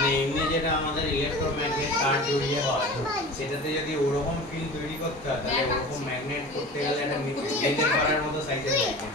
মানে এমনি যেটা আমাদের ইলেকট্রোম্যাগনেট তার জড়িয়ে হয় সেটাতে যদি ওরকম ফিল্ড তৈরি করতে হয় তাহলে ওরকম ম্যাগনেট করতে গেলে একটা লেজার করার মতো সাইজের ম্যাগনেট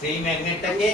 সেই ম্যাগনেটটাকে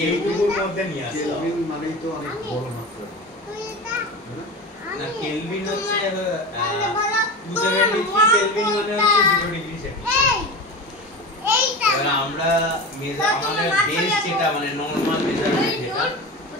এইটুকুর মধ্যে নিয়ে আসতে হবে। কেলভিন মানেই তো অনেক বড় মাত্রা। না কেলভিন হচ্ছে 273 কেলভিন মানে হচ্ছে 0 ডিগ্রি সেন্টিগ্রেড। এবার আমরা আমাদের বেস যেটা মানে নরমাল মেজারমেন্ট যেটা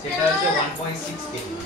সেটা হচ্ছে 1.6 কেলভিন।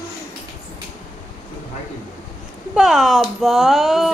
বাবা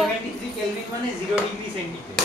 273 কেলভিন মানে 0 ডিগ্রি সেন্টিগ্রেড।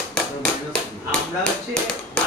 আমরা হচ্ছে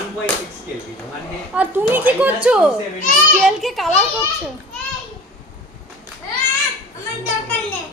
1.6 কেলভিন মানে। আর তুমি কি করছো? স্কেলকে কালার করছো? আমার দরকার নেই।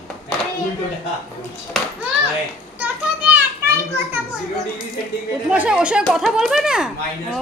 উল্টোটা মানে ওর সঙ্গে কথা বলবে না? ও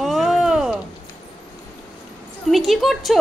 তুমি কি করছো?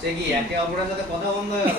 সে কি একে অপরের সাথে কথা বন্ধ হয়ে গেল?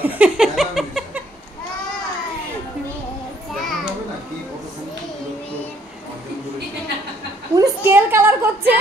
উনি স্কেল কালার করছে।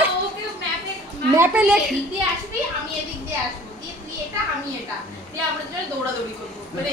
ম্যাপে লেখা দিয়ে আসবি, আমি এদিক দিয়ে আসবো, দিয়ে তুই এটা আমি এটা, দিয়ে আমরা দুজন দৌড়াদৌড়ি করব। মানে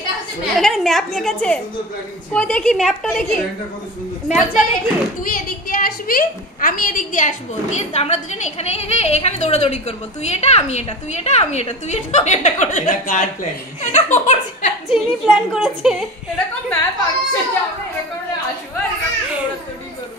এটা হচ্ছে ম্যাপ। এখানে ম্যাপ লিখেছে। কই দেখি ম্যাপটা দেখি। ম্যাপটা দেখি। তুই এদিক দিয়ে আসবি, আমি এদিক দিয়ে আসবো, দিয়ে আমরা দুজন এখানে এখানে দৌড়াদৌড়ি করব। তুই এটা আমি এটা, তুই এটা আমি এটা, তুই এটা আমি এটা করে। এটা কার প্ল্যানিং? এটা ওর চিনি প্ল্যান করেছে। এরকম ম্যাপ আছে যে আমরা এরকম আসবো আর এরকম দৌড়াদৌড়ি করব।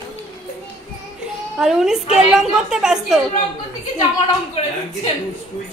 আর উনি স্কেল রং করতে ব্যস্ত। স্কেল রং করতে কি জামা রং করে দিচ্ছেন।